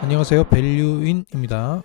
안녕하세요, 밸류인입니다.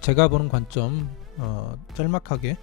제가 보는 관점 짤막하게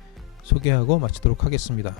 소개하고 마치도록 하겠습니다.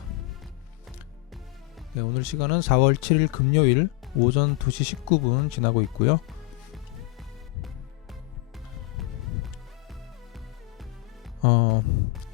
네, 오늘 시간은 4월 7일 금요일 오전 2시 19분 지나고 있고요.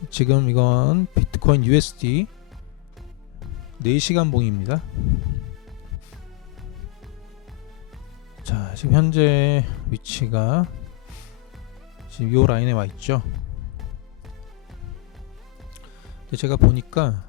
지금 이건 비트코인 USD 4시간 봉입니다. 자, 지금 현재 위치가 지금 요 라인에 와 있죠. 근데 제가 보니까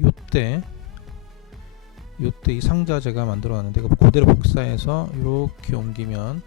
요때 이 상자 제가 만들어 놨는데 이거 그대로 복사해서 이렇게 옮기면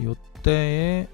요때의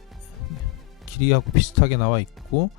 길이하고 비슷하게 나와 있고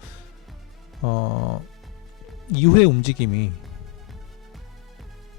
이후의 움직임이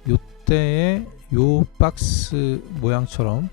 요때의 요 박스 모양처럼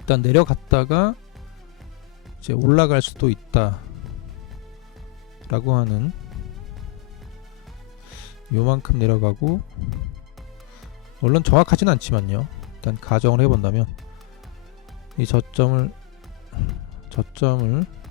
일단 내려갔다가 이제 올라갈 수도 있다 라고 하는, 요만큼 내려가고, 물론 정확하진 않지만요, 일단 가정을 해본다면 이 저점을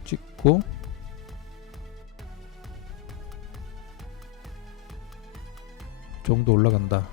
찍고 정도 올라간다.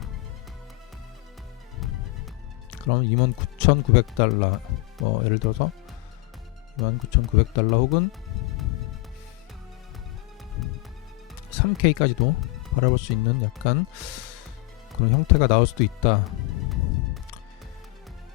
그럼 29,900달러, 예를 들어서 29,900달러 혹은 3K까지도 바라볼 수 있는 약간 그런 형태가 나올 수도 있다.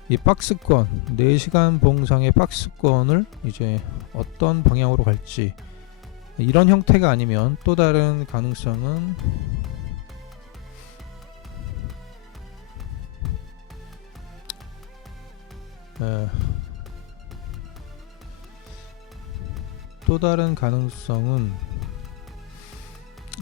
이 박스권, 4시간 봉상의 박스권을 이제 어떤 방향으로 갈지, 이런 형태가 아니면 또 다른 가능성은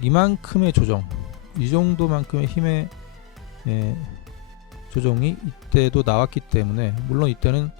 이만큼의 조정, 이 정도만큼의 힘의 조정이 이때도 나왔기 때문에, 물론 이때는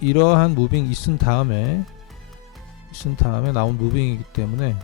이러한 무빙이 있은 다음에 나온 무빙이기 때문에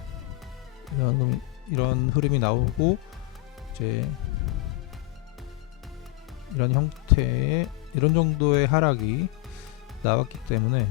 이런 흐름이 나오고 이제 이런 형태의, 이런 정도의 하락이 나왔기 때문에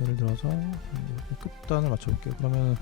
예를 들어서 끝단을 맞춰볼게요. 그러면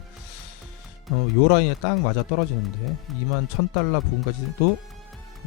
요 라인에 딱 맞아 떨어지는데 21,000달러 부근까지도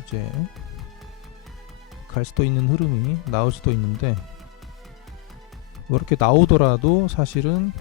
이제 갈 수도 있는 흐름이 나올 수도 있는데, 이렇게 나오더라도 사실은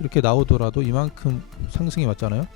이렇게 나오더라도 이만큼 상승이 왔잖아요.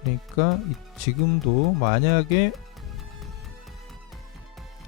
그러니까 지금도 만약에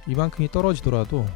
이만큼이 떨어지더라도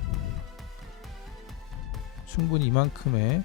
충분히 이만큼의,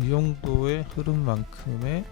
이 정도의 흐름만큼의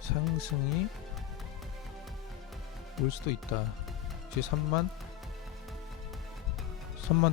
상승이 올 수도 있다. 이제 3만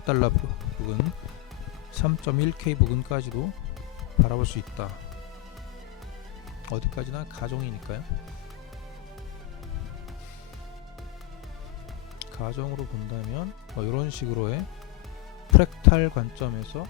달러 부근, 3.1K 부근까지도 바라볼 수 있다. 어디까지나 가정이니까요. 가정으로 본다면 이런 식으로의 프랙탈 관점에서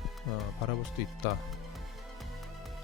바라볼 수도 있다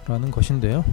라는 것인데요.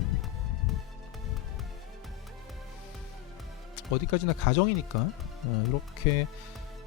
어디까지나 가정이니까 이렇게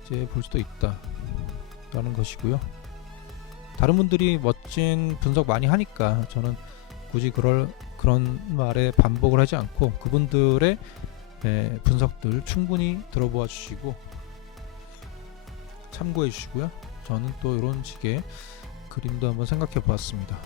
이제 볼 수도 있다 라는 것이고요. 다른 분들이 멋진 분석 많이 하니까 저는 굳이 그런 말에 반복을 하지 않고 그분들의 분석들 충분히 들어보아 주시고 참고해 주시고요. 저는 또 이런 식의 그림도 한번 생각해 보았습니다.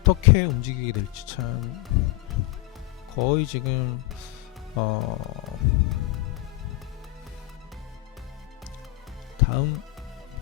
어떻게 움직이게 될지 참 거의 지금 다음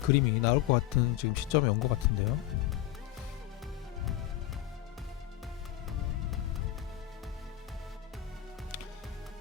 그림이 나올 것 같은 지금 시점에 온 것 같은데요.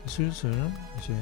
슬슬 이제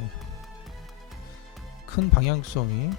큰 방향성이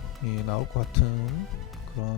나올 것 같은 그런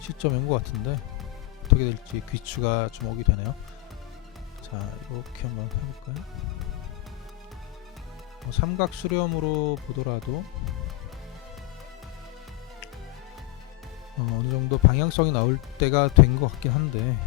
시점인 것 같은데, 어떻게 될지 귀추가 좀 오게 되네요. 자, 이렇게 한번 해볼까요? 삼각 수렴으로 보더라도 어느 정도 방향성이 나올 때가 된 것 같긴 한데,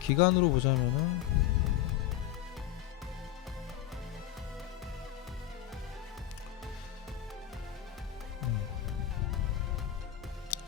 기간으로 보자면은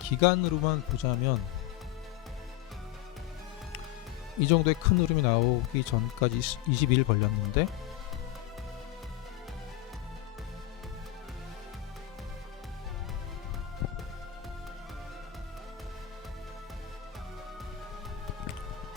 기간으로만 보자면 이 정도의 큰 흐름이 나오기 전까지 20일 걸렸는데,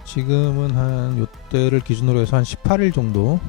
지금은 한 요때를 기준으로 해서 한 18일 정도,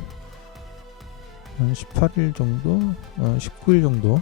한 18일 정도, 19일 정도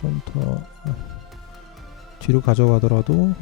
좀 더 뒤로 가져가더라도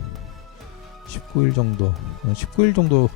19일 정도, 19일 정도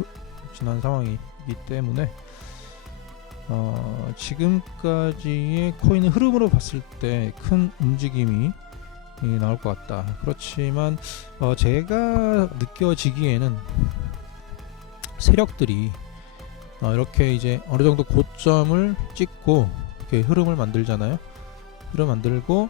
지난 상황이기 때문에 지금까지의 코인의 흐름으로 봤을 때 큰 움직임이 나올 것 같다. 그렇지만 제가 느껴지기에는 세력들이 이렇게 이제 어느 정도 고점을 찍고 이렇게 흐름을 만들잖아요. 흐름 만들고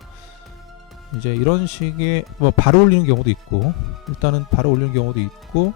이제 이런 식의 바로 올리는 경우도 있고, 일단은 바로 올리는 경우도 있고,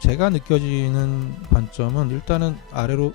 제가 느껴지는 관점은 일단은 아래로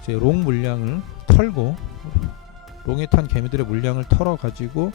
이제 롱 물량을 털고, 롱에 탄 개미들의 물량을 털어 가지고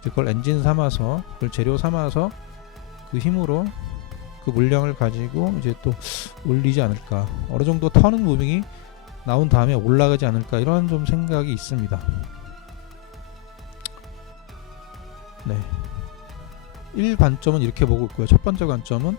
이제 그걸 엔진 삼아서, 그걸 재료 삼아서 그 힘으로 그 물량을 가지고 이제 또 올리지 않을까, 어느 정도 터는 무빙이 나온 다음에 올라가지 않을까, 이런 좀 생각이 있습니다. 네, 1관점은 이렇게 보고 있고요. 첫 번째 관점은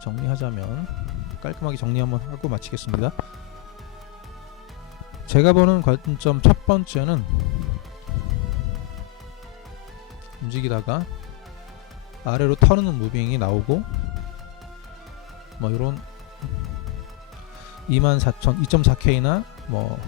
정리하자면, 깔끔하게 정리 한번 하고 마치겠습니다. 제가 보는 관점 첫 번째는 움직이다가 아래로 터는 무빙이 나오고, 뭐 이런 24,000, 2.4K나 뭐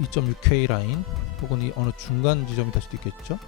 2.6K 라인, 혹은 이 어느 중간 지점이 될 수도 있겠죠.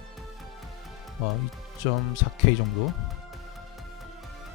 2.4K 정도,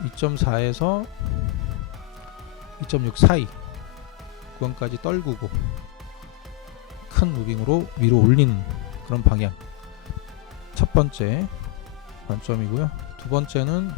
2.4에서 2.6 사이 구간까지 떨구고 큰 무빙으로 위로 올리는 그런 방향, 첫 번째 관점이고요. 두 번째는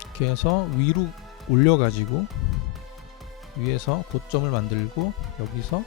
이렇게 해서 위로 올려가지고 위에서 고점을 만들고, 여기서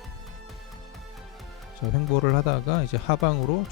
횡보를 하다가 이제 하방으로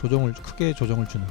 크게 조정을 주는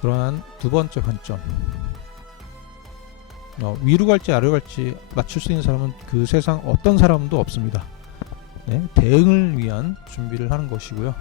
그러한 두 번째 관점. 위로 갈지 아래로 갈지 맞출 수 있는 사람은 그 세상 어떤 사람도 없습니다. 네, 대응을 위한 준비를 하는 것이고요.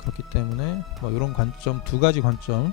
그렇기 때문에 이런 관점, 두 가지 관점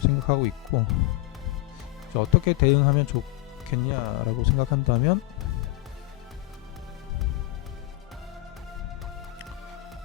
생각하고 있고, 어떻게 대응하면 좋겠냐라고 생각한다면,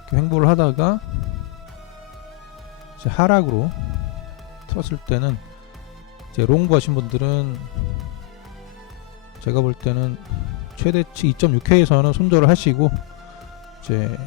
이렇게 횡보를 하다가 이제 하락으로 틀었을 때는, 이제 롱 하신 분들은 제가 볼 때는 최대치 2.6K에서는 손절을 하시고, 이제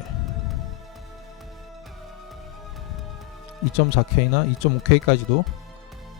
2.4K나 2.5K까지도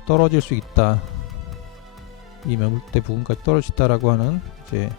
떨어질 수 있다, 이 매물대 부분까지 떨어질 수 있다라고 하는 이제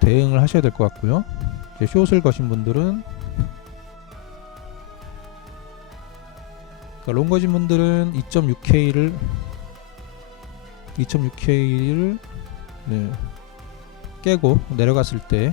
대응을 하셔야 될 것 같고요. 이제 숏을 거신 분들은, 그러니까 롱 거신 분들은 2.6K를 네, 깨고 내려갔을 때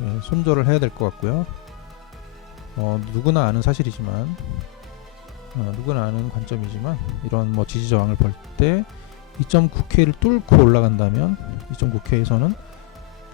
네, 손절을 해야 될 것 같고요. 누구나 아는 사실이지만, 누구나 아는 관점이지만, 이런 지지 저항을 볼 때 2.9K를 뚫고 올라간다면 2.9K에서는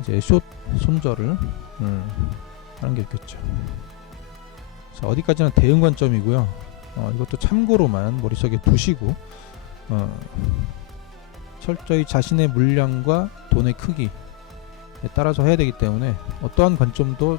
이제 숏 손절을 하는 게 있겠죠. 자, 어디까지나 대응 관점이고요. 이것도 참고로만 머릿속에 두시고, 철저히 자신의 물량과 돈의 크기에 따라서 해야 되기 때문에 어떠한 관점도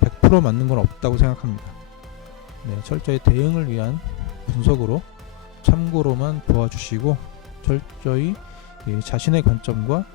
100% 맞는 건 없다고 생각합니다. 네, 철저히 대응을 위한 분석으로 참고로만 보아주시고, 철저히 자신의 관점과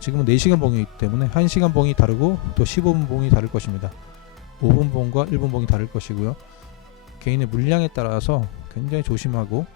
지금은 4시간 봉이기 때문에 1시간 봉이 다르고 또 15분 봉이 다를 것입니다. 5분 봉과 1분 봉이 다를 것이고요. 개인의 물량에 따라서 굉장히 조심하고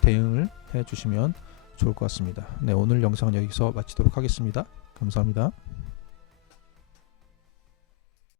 대응을 해 주시면 좋을 것 같습니다. 네, 오늘 영상은 여기서 마치도록 하겠습니다. 감사합니다.